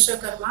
विश्वकर्मा।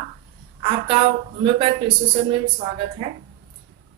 आपका homeopath prescription में स्वागत है।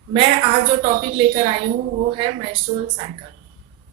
मैं आज जो टॉपिक लेकर आई हूँ वो है मेंस्ट्रुअल साइकिल।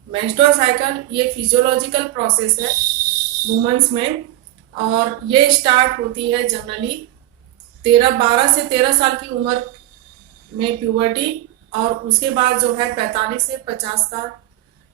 मेंस्ट्रुअल साइकिल ये फिजियोलॉजिकल प्रोसेस है वुमेन्स में, और ये स्टार्ट होती है जनरली 12 से 13 साल की उम्र में प्यूबर्टी, और उसके बाद जो है 45 से 50 साल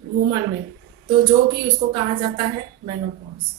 वुमन में, तो जो कि उसको कहा जाता है मेनोपॉज।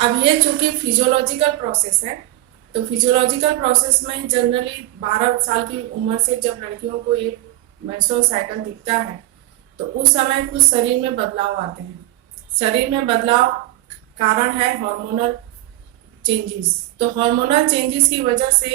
अब ये चूंकि फिजियोलॉजिकल प्रोसेस है, तो फिजियोलॉजिकल प्रोसेस में जनरली 12 साल की उम्र से जब लड़कियों को ये मेंस्ट्रुअल साइकिल दिखता है तो उस समय कुछ शरीर में बदलाव आते हैं। शरीर में बदलाव कारण है हार्मोनल चेंजेस। तो हार्मोनल चेंजेस की वजह से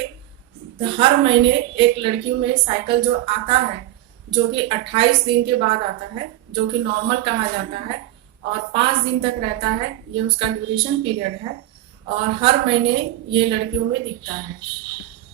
हर महीने एक लड़की में साइकिल जो आता है, जो कि 28 दिन के बाद आता है, जो कि नॉर्मल कहा जाता है, और 5 दिन तक रहता है, ये उसका ड्यूरेशन पीरियड है, और हर महीने ये लड़कियों में दिखता है।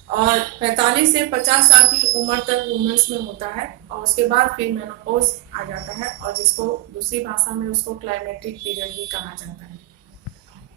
और 45 से 50 साल की उम्र तक वुमेन्स में होता है, और उसके बाद फिर मेनोपॉज आ जाता है, और जिसको दूसरी भाषा में उसको क्लाइमेटिक पीरियड भी कहा जाता है।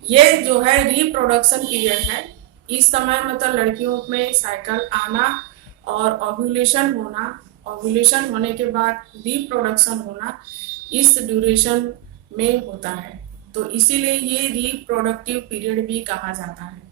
ये जो है रिप्रोडक्शन पीरियड है। इस समय मतलब लड़कियों में साइकिल आना और ओव्यूलेशन होना, ओव्यूलेशन होने के बाद रिप्रोडक्शन होना, इस ड्यूरेशन में होता है, तो इसीलिए ये रिप्रोडक्टिव पीरियड भी कहा जाता है।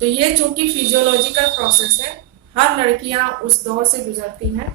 तो ये चूंकि फिजियोलॉजिकल प्रोसेस है, हर लड़कियां उस दौर से गुजरती हैं,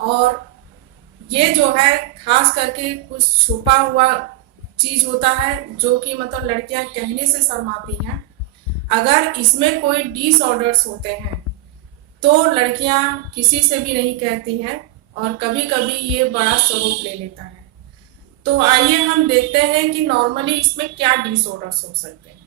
और ये जो है खास करके कुछ छुपा हुआ चीज होता है जो कि मतलब लड़कियां कहने से शर्माती हैं। अगर इसमें कोई डिसऑर्डर्स होते हैं तो लड़कियां किसी से भी नहीं कहती हैं, और कभी कभी ये बड़ा स्वरूप ले लेता है। तो आइए हम देखते हैं कि नॉर्मली इसमें क्या डिसऑर्डर्स हो सकते हैं।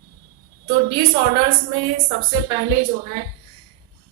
तो डिसऑर्डर्स में सबसे पहले जो है,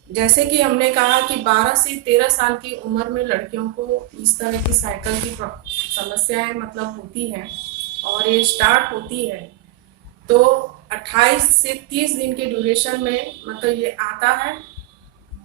जैसे कि हमने कहा कि 12 से 13 साल की उम्र में लड़कियों को इस तरह की साइकिल की समस्याएं मतलब होती हैं, और ये स्टार्ट होती है तो 28 से 30 दिन के ड्यूरेशन में मतलब ये आता है,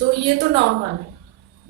तो ये तो नॉर्मल है।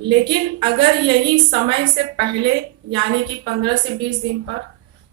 लेकिन अगर यही समय से पहले यानी कि 15 से 20 दिन पर,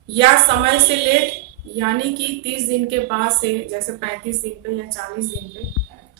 या समय से लेट यानी कि 30 दिन के बाद से, जैसे 35 दिन पे या 40 दिन पे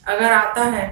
अगर आता है,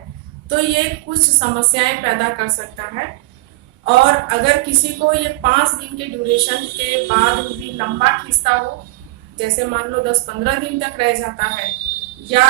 तो ये कुछ समस्याएं पैदा कर सकता है। और अगर किसी को ये 5 दिन के ड्यूरेशन के बाद भी लंबा खींचता हो, जैसे मान लो 10-15 दिन तक रह जाता है, या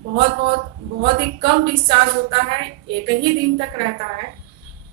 बहुत ही कम डिस्चार्ज होता है, एक ही दिन तक रहता है,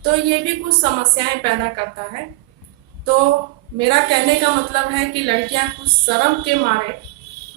तो ये भी कुछ समस्याएं पैदा करता है। तो मेरा कहने का मतलब है कि लड़कियां कुछ शर्म के मारे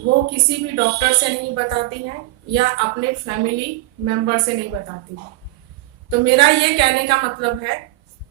वो किसी भी डॉक्टर से नहीं बताती हैं, या अपने फैमिली मेंबर से नहीं बताती हैं। तो मेरा ये कहने का मतलब है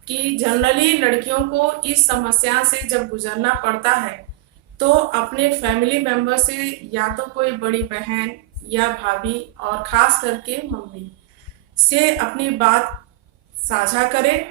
कि जनरली लड़कियों को इस समस्या से जब गुजरना पड़ता है तो अपने फैमिली मेंबर से, या तो कोई बड़ी बहन या भाभी, और खास करके मम्मी से अपनी बात साझा करें,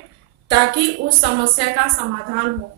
ताकि उस समस्या का समाधान हो।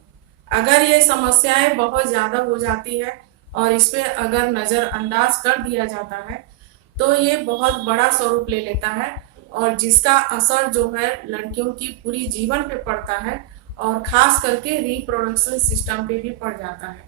अगर ये समस्याएं बहुत ज्यादा हो जाती है और इस पे अगर नजरअंदाज कर दिया जाता है तो ये बहुत बड़ा स्वरूप ले लेता है, और जिसका असर जो है लड़कियों की पूरी जीवन पे पड़ता है, और खास करके रिप्रोडक्शन सिस्टम पे भी पड़ जाता है।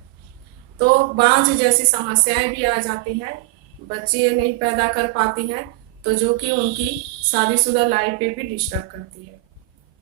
तो बांझ जैसी समस्याएं भी आ जाती हैं, बच्चे नहीं पैदा कर पाती हैं, तो जो कि उनकी शादीशुदा लाइफ पे भी डिस्टर्ब करती है।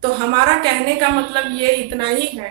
तो हमारा कहने का मतलब ये इतना ही है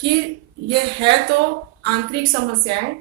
कि ये है तो आंतरिक समस्याएं,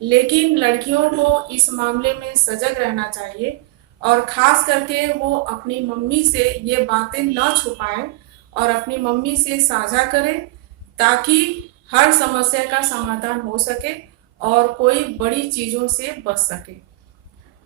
लेकिन लड़कियों को इस मामले में सजग रहना चाहिए, और खास करके वो अपनी मम्मी से ये बातें न छुपाएं और अपनी मम्मी से साझा करें, ताकि हर समस्या का समाधान हो सके और कोई बड़ी चीजों से बच सके।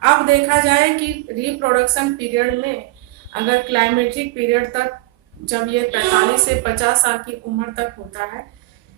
अब देखा जाए कि रिप्रोडक्शन पीरियड में अगर क्लाइमेटिक पीरियड तक, जब ये 45 से 50 साल की उम्र तक होता है,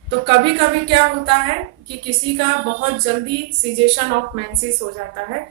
तो कभी कभी क्या होता है कि किसी का बहुत जल्दी सीजेशन ऑफ मेंसेस हो जाता है,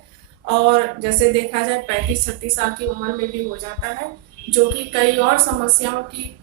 और जैसे देखा जाए 35-36 साल की उम्र में भी हो जाता है, जो कि कई और समस्याओं की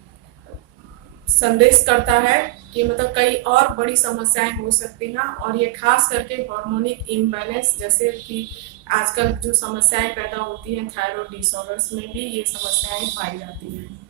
संदेश करता है कि मतलब कई और बड़ी समस्याएं हो सकती हैं। और ये खास करके हार्मोनिक इम्बैलेंस, जैसे कि आजकल जो समस्याएं पैदा होती हैं थायराइड डिसऑर्डर्स में भी ये समस्याएं पाई जाती हैं।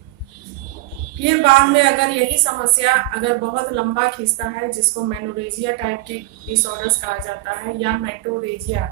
फिर बाद में अगर यही समस्या अगर बहुत लंबा खींचता है, जिसको मेनोरेजिया टाइप की डिसऑर्डर्स कहा जाता है, या मेट्रोरेजिया,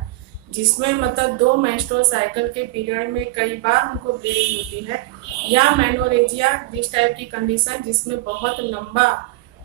जिसमें मतलब 2 मेंस्ट्रुअल साइकिल के पीरियड में कई बार उनको ब्लीडिंग होती है, या मेनोरेजिया जिस टाइप की कंडीशन जिसमें बहुत लंबा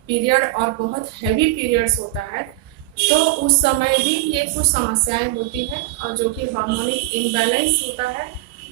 पीरियड और बहुत हैवी पीरियड्स होता है, तो उस समय भी ये कुछ समस्याएं होती हैं और जो कि हार्मोनिक इम्बैलेंस होता है।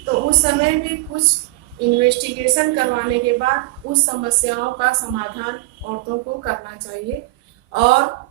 तो उस समय भी कुछ इन्वेस्टिगेशन करवाने के बाद उस समस्याओं का समाधान औरतों को करना चाहिए। और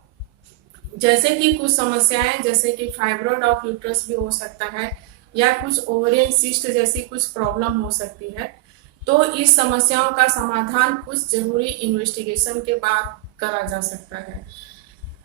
जैसे कि कुछ समस्याएं जैसे कि फाइब्रॉइड ऑफ यूट्रस भी हो सकता है, या कुछ ओवरियन सिस्ट जैसी कुछ प्रॉब्लम हो सकती है। तो इस समस्याओं का समाधान कुछ जरूरी इन्वेस्टिगेशन के बाद करा जा सकता है।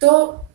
तो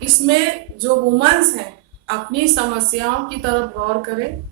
इसमें जो वुमेन्स हैं अपनी समस्याओं की तरफ गौर करें।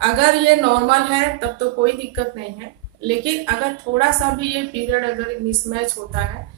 अगर ये नॉर्मल है तब तो कोई दिक्कत नहीं है, लेकिन अगर थोड़ा सा भी ये पीरियड अगर मिसमैच होता है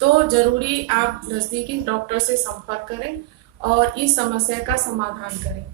तो जरूरी आप नजदीकी डॉक्टर से संपर्क करें और इस समस्या का समाधान करें।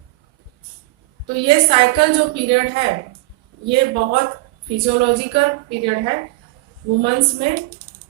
तो ये साइकिल जो पीरियड है ये बहुत फिजियोलॉजिकल पीरियड है वुमेन्स में,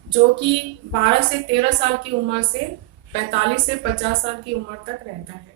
जो कि 12 से 13 साल की उम्र से 45 से 50 साल की उम्र तक रहता है।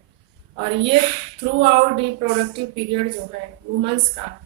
और ये थ्रू आउट रिप्रोडक्टिव पीरियड जो है वुमेन्स का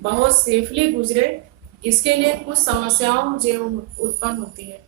बहुत सेफली गुजरे, इसके लिए कुछ समस्याओं जो उत्पन्न होती है।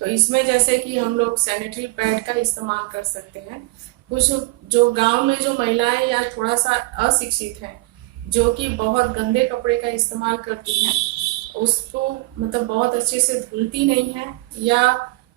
तो इसमें जैसे कि हम लोग सैनिटरी पैड का इस्तेमाल कर सकते हैं। कुछ जो गांव में जो महिलाएं या थोड़ा सा अशिक्षित हैं, जो कि बहुत गंदे कपड़े का इस्तेमाल करती हैं, उसको मतलब बहुत अच्छे से धुलती नहीं है, या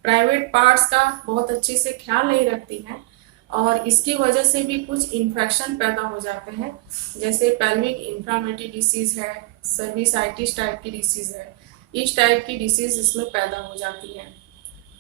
प्राइवेट पार्ट्स का बहुत अच्छे से ख्याल नहीं रखती हैं, और इसकी वजह से भी कुछ इन्फेक्शन पैदा हो जाते हैं, जैसे पेल्विक इन्फ्लामेटरी डिसीज है, सर्विसाइटिस टाइप की डिसीज है। इस टाइप की डिसीज इसमें पैदा हो जाती है।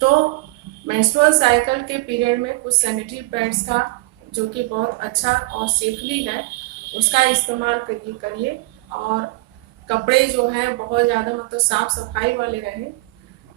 तो मेंस्ट्रुअल साइकिल के पीरियड में कुछ सैनिटरी पैड्स का जो कि बहुत अच्छा और सेफली है उसका इस्तेमाल करिए। और कपड़े जो हैं बहुत ज़्यादा मतलब साफ सफाई वाले रहें।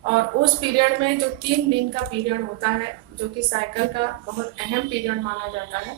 और उस पीरियड में जो 3 दिन का पीरियड होता है जो कि साइकिल का बहुत अहम पीरियड माना जाता है,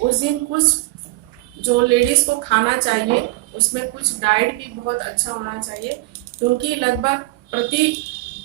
उस दिन कुछ जो लेडीज को खाना चाहिए उसमें कुछ डाइट भी बहुत अच्छा होना चाहिए, क्योंकि लगभग प्रति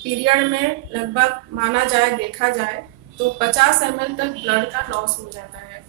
पीरियड में लगभग माना जाए देखा जाए तो 50 ml तक ब्लड का लॉस हो जाता है।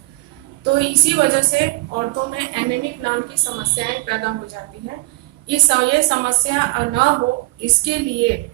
तो इसी वजह से औरतों में एनीमिक नाम की समस्याएं पैदा हो जाती हैं। ये समस्या न हो इसके लिए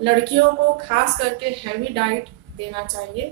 लड़कियों को खास करके हैवी डाइट देना चाहिए,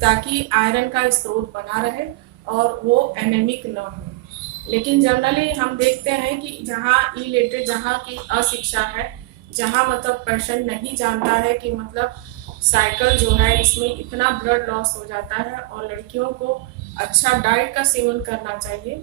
ताकि आयरन का स्रोत बना रहे और वो एनीमिक न हो। लेकिन जनरली हम देखते हैं कि जहाँ इलिटरेट, जहाँ की अशिक्षा है, जहाँ मतलब पर्सन नहीं जानता है कि मतलब साइकिल जो है इसमें इतना ब्लड लॉस हो जाता है और लड़कियों को अच्छा डाइट का सेवन करना चाहिए,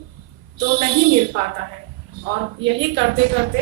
तो नहीं मिल पाता है। और यही करते करते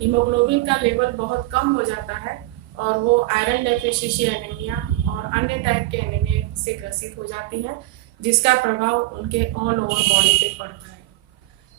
हीमोग्लोबिन का लेवल बहुत कम हो जाता है और वो आयरन डेफिशिएंसी एनीमिया और अन्य टाइप के एनीमिया से ग्रसित हो जाती है, जिसका प्रभाव उनके ऑल ओवर बॉडी पे पड़ता है।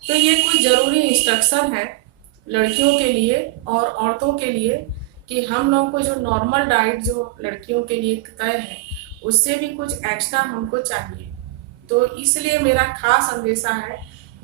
तो ये कुछ जरूरी इंस्ट्रक्शन है लड़कियों के लिए और औरतों के लिए कि हम लोगों को जो नॉर्मल डाइट जो लड़कियों के लिए तय है उससे भी कुछ एक्स्ट्रा हमको चाहिए। तो इसलिए मेरा खास अंदेशा है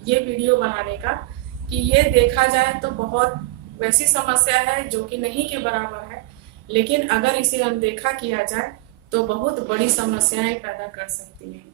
ये वीडियो बनाने का कि ये देखा जाए तो बहुत वैसी समस्या है जो कि नहीं के बराबर है, लेकिन अगर इसे अनदेखा किया जाए तो बहुत बड़ी समस्याएं पैदा कर सकती हैं।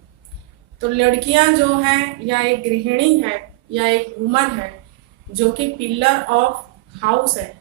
तो लड़कियां जो हैं या एक गृहिणी है या एक वुमन है जो कि पिलर ऑफ हाउस है,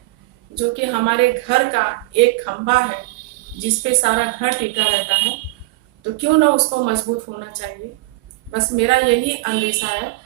जो कि हमारे घर का एक खंभा है जिस पे सारा घर टिका रहता है, तो क्यों ना उसको मजबूत होना चाहिए। बस मेरा यही अंदेशा है।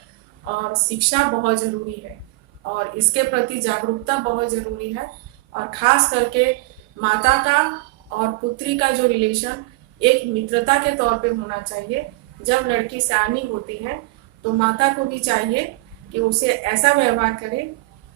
और शिक्षा बहुत ज़रूरी है और इसके प्रति जागरूकता बहुत ज़रूरी है। और ख़ास करके माता का और पुत्री का जो रिलेशन एक मित्रता के तौर पे होना चाहिए। जब लड़की सयानी होती है तो माता को भी चाहिए कि उसे ऐसा व्यवहार करे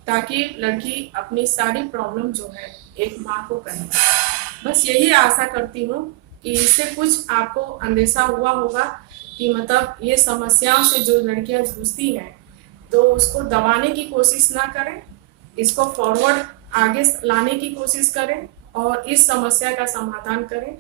ताकि लड़की अपनी सारी प्रॉब्लम जो है एक माँ को कहे। बस यही आशा करती हूँ कि इससे कुछ आपको अंदेशा हुआ होगा कि मतलब ये समस्याओं से जो लड़कियां जूझती हैं तो उसको दबाने की कोशिश ना करें, इसको फॉरवर्ड आगे लाने की कोशिश करें और इस समस्या का समाधान करें।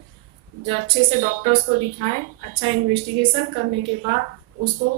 जो अच्छे से डॉक्टर्स को दिखाएं, अच्छा इन्वेस्टिगेशन करने के बाद उसको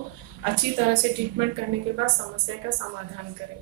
अच्छी तरह से ट्रीटमेंट करने के बाद समस्या का समाधान करें।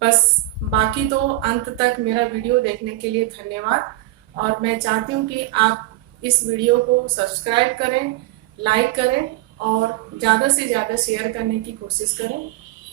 बस बाकी तो अंत तक मेरा वीडियो देखने के लिए धन्यवाद। और मैं चाहती हूँ कि आप इस वीडियो को सब्सक्राइब करें, लाइक करें और ज़्यादा से ज़्यादा शेयर करने की कोशिश करें।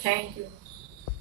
Thank you.